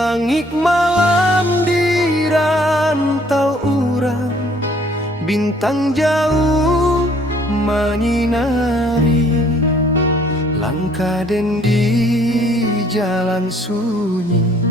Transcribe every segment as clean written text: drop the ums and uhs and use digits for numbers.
Langit malam di rantau urang, bintang jauh menyinari langkah den di jalan sunyi,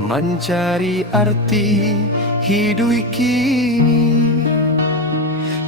mencari arti hidup kini.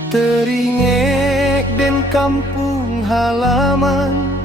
Teringat den kampung halaman,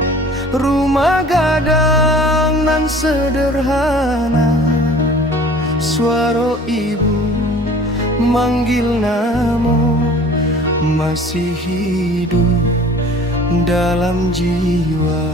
rumah gadang nan sederhana. Suara ibu manggil namo masih hidup dalam jiwa.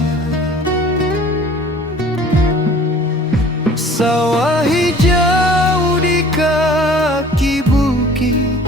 Sawah hijau di kaki bukit,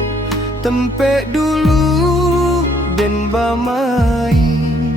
tempe dulu den bamain,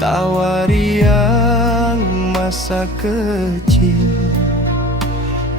tawariang masa kecil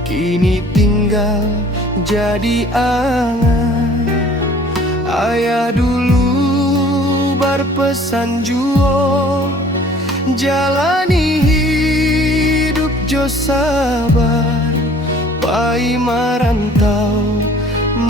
kini tinggal jadi angan. Ayah dulu berpesan juo, jalani hidup jo sabar, pai merantau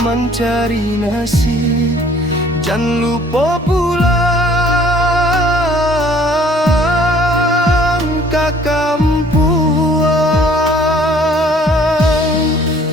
mencari nasib, jangan lupa pulang ke kampung.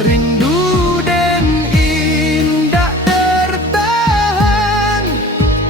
Rindu dan indah tertahan,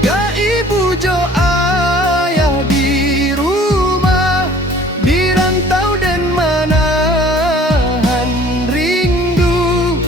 ke ibu jo ayah di rumah, di rantau dan menahan rindu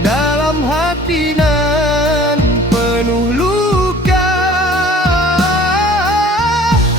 dalam hati nan penuh luka.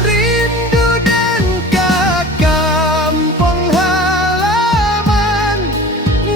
Rindu dan ke kampung halaman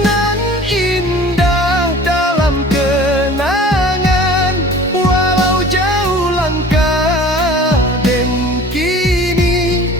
nan indah dalam kenangan, walau jauh langkah dan kini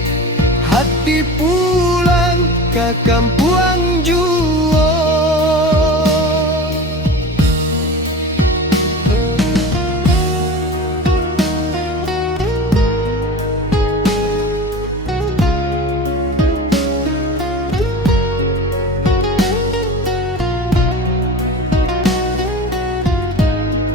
hati pulang ke kampung juo.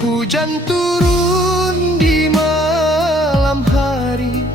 Hujan turun di malam hari,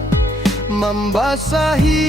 membasahi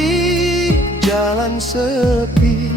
jalan sepi.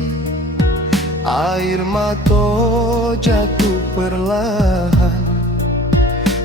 Air mata jatuh perlahan,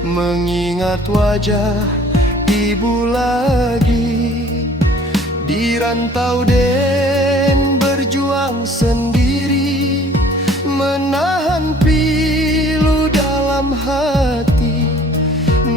mengingat wajah ibu lagi. Di rantau den berjuang sendiri, menahan pilu dalam hati.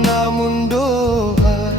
Namun doa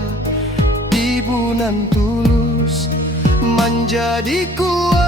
ibu nan tulus menjadi kuat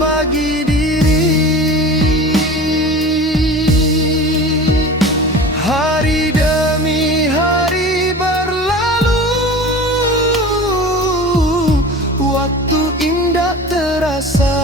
bagi diri. Hari demi hari berlalu, waktu indah terasa,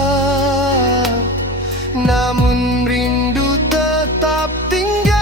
namun rindu tetap tinggal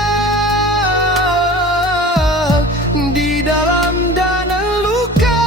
di dalam dana luka.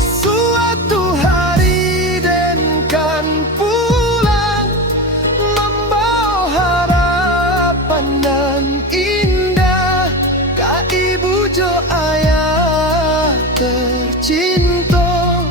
Suatu hari den kan pulang, membawa harapan dan indah, ka ibu jo ayah tercinta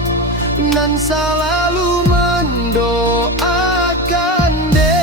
nan selalu mendoakan den.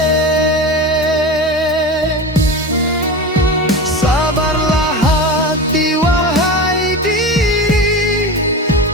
Sabarlah hati wahai diri,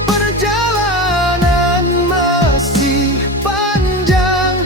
perjalanan masih panjang,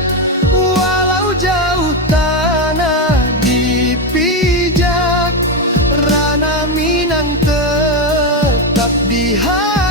walau jauh tanah dipijak, rana Minang tetap di hati.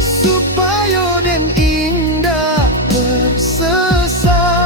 Supaya den indah tersesat.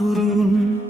turun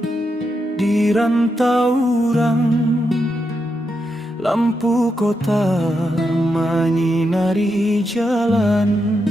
di rantau orang, lampu kota menyinari jalan,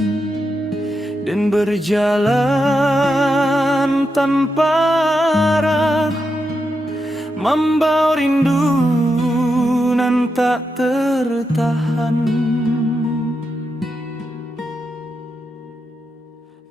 dan berjalan tanpa arah, membawa rindu nan tak tertahan.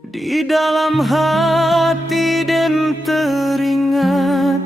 Di dalam hati dan teringat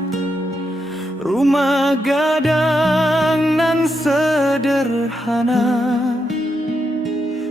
rumah gadang nan sederhana,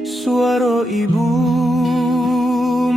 suara ibu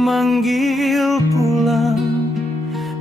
manggil pulang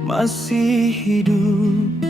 masih hidup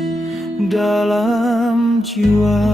dalam jiwa.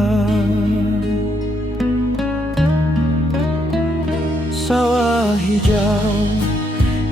Sawah hijau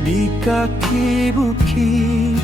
di kaki bukit,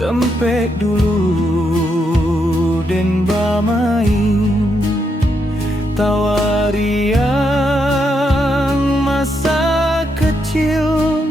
tempek dulu den bamain, tawari yang masa kecil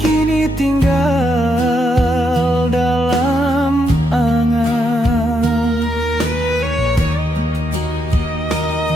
kini tinggal dalam angan.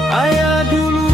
Ayah dulu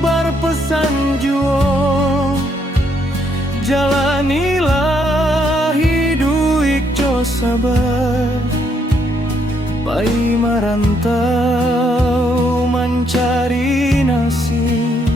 berpesan juo, jalanilah hidup ikjo sabar, pai merantau mencari nasib,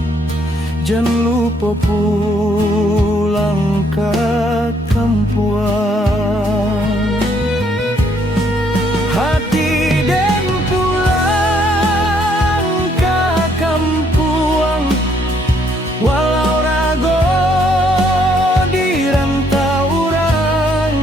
jangan lupa pulang ke kampuan. Hati dan pulang ke kampuan, walau rago di rantau orang,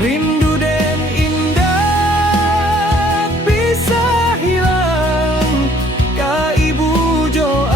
rindu dan indah bisa hilang. Ka ibu jo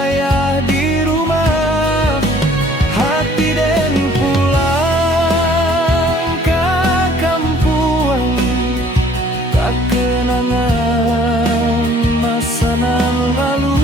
ayah di rumah, hati dan pulang ke kampuan, ka kenangan masa nan lalu,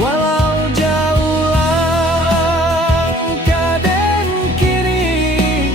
walau jauh langkah dan kini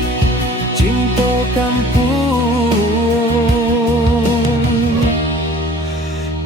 cinta kampung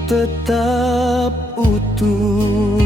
tetap utuh.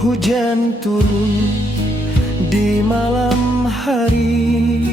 Hujan turun di malam hari,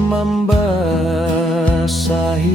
membasahi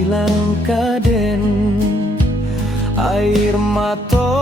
langkah dan air mata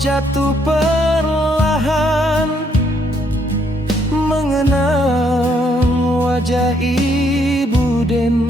jatuh perlahan, mengenang wajah ibu den.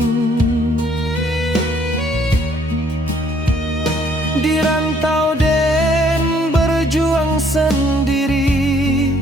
Di rantau den berjuang sendiri,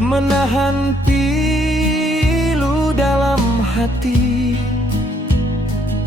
menahan pilu dalam hati,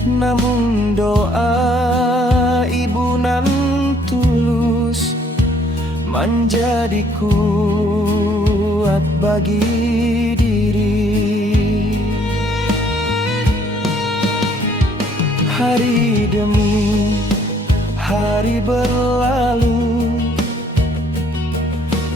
namun doa ibu nan tulus menjadi kuat bagi diri. Hari demi hari berlalu,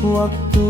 waktu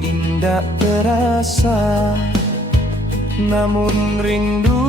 indah terasa, namun rindu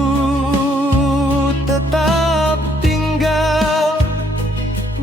tetap tinggal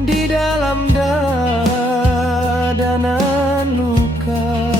di dalam dada nan luka.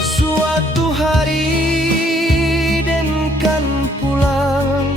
Suatu hari den kan pulang,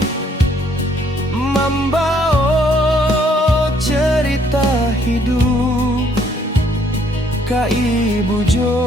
membawa cerita hidup ka ibu jo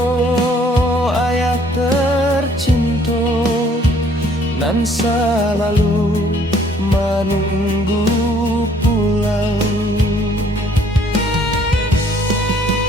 ayah tercinta, nan selalu menunggu pulang.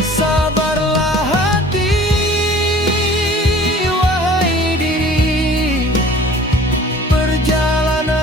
Sabarlah hati, wahai diri, perjalanan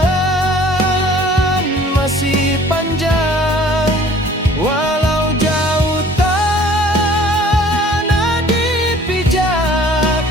masih panjang, walau jauh tanah dipijak,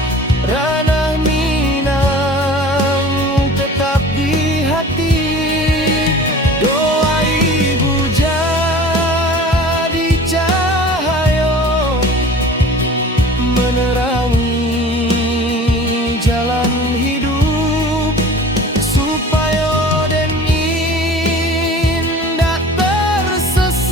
ranah Minang tetap di hati.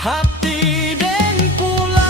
hati den pulang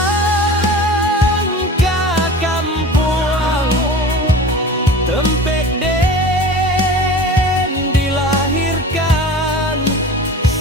ka kampung, tempek den dilahirkan.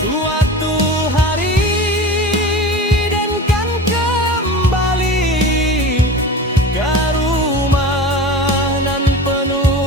Suatu hari den kan kembali ke rumah nan penuh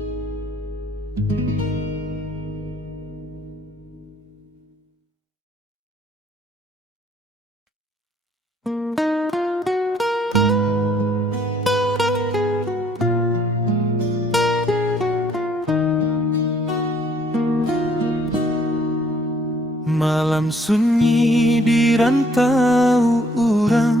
malam sunyi di rantau urang,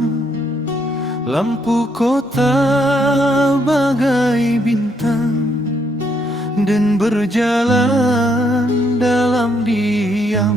lampu kota bagai bintang, dan berjalan dalam diam,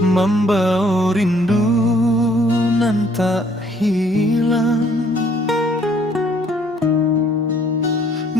membawa rindu nan tak hilang.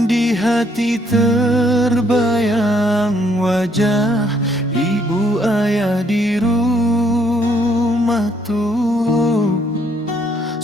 Di hati terbayang wajah ibu ayah di rumah tuh,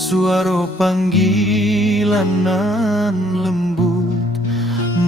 suara panggilan nan lembut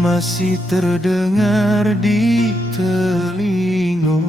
masih terdengar di telinga.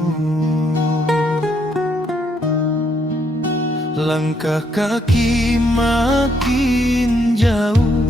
Langkah kaki makin jauh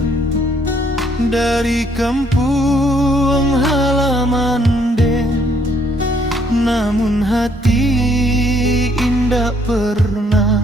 dari kampung halaman den, namun hati indah pernah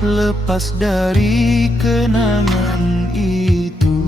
lepas dari kenangan itu.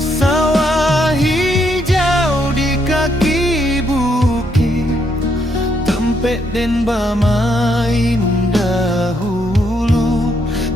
Sawah hijau di kaki bukit, tempek den bamain dahulu.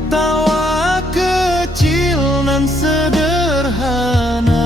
Tawa kecil nan sederhana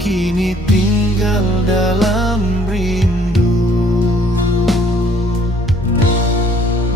kini tinggal dalam rindu.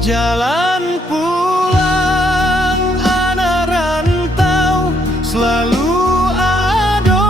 Jalan pulang anak rantau selalu ada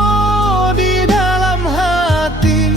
di dalam hati,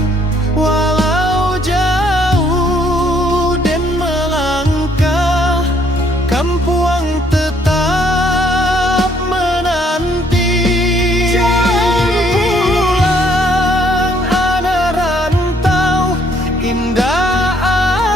walau jauh dan melangkah, kampung tetap menanti. Jalan pulang anak rantau indah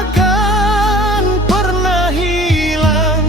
akan pernah hilang.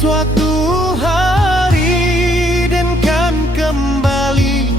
Suatu hari dan kan kembali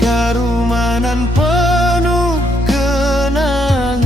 ke rumah nan penuh kenangan.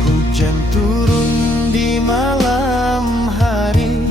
Hujan turun di malam hari,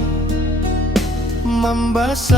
membasahi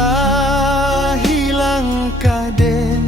langkah den.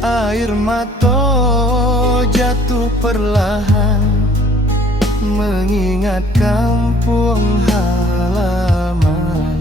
Air mata jatuh perlahan, mengingat kampung halaman.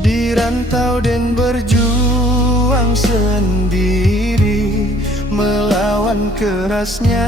Di rantau dan berjuang sendiri, melawan kerasnya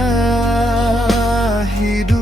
hidup.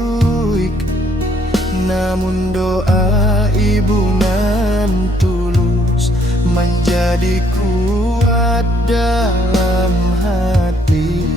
Namun doa ibu nan tulus menjadi kuat dalam hati.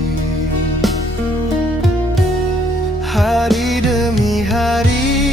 Hari demi hari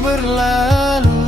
berlalu,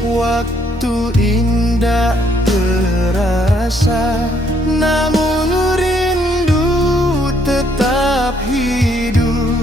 waktu indah terasa, namun rindu tetap hidup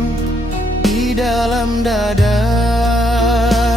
di dalam dada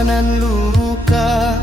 nan luka.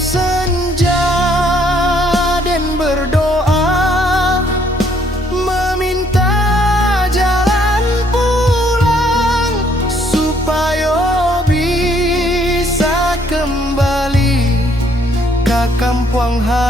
senja dan berdoa, meminta jalan pulang supaya bisa kembali ke kampung halaman.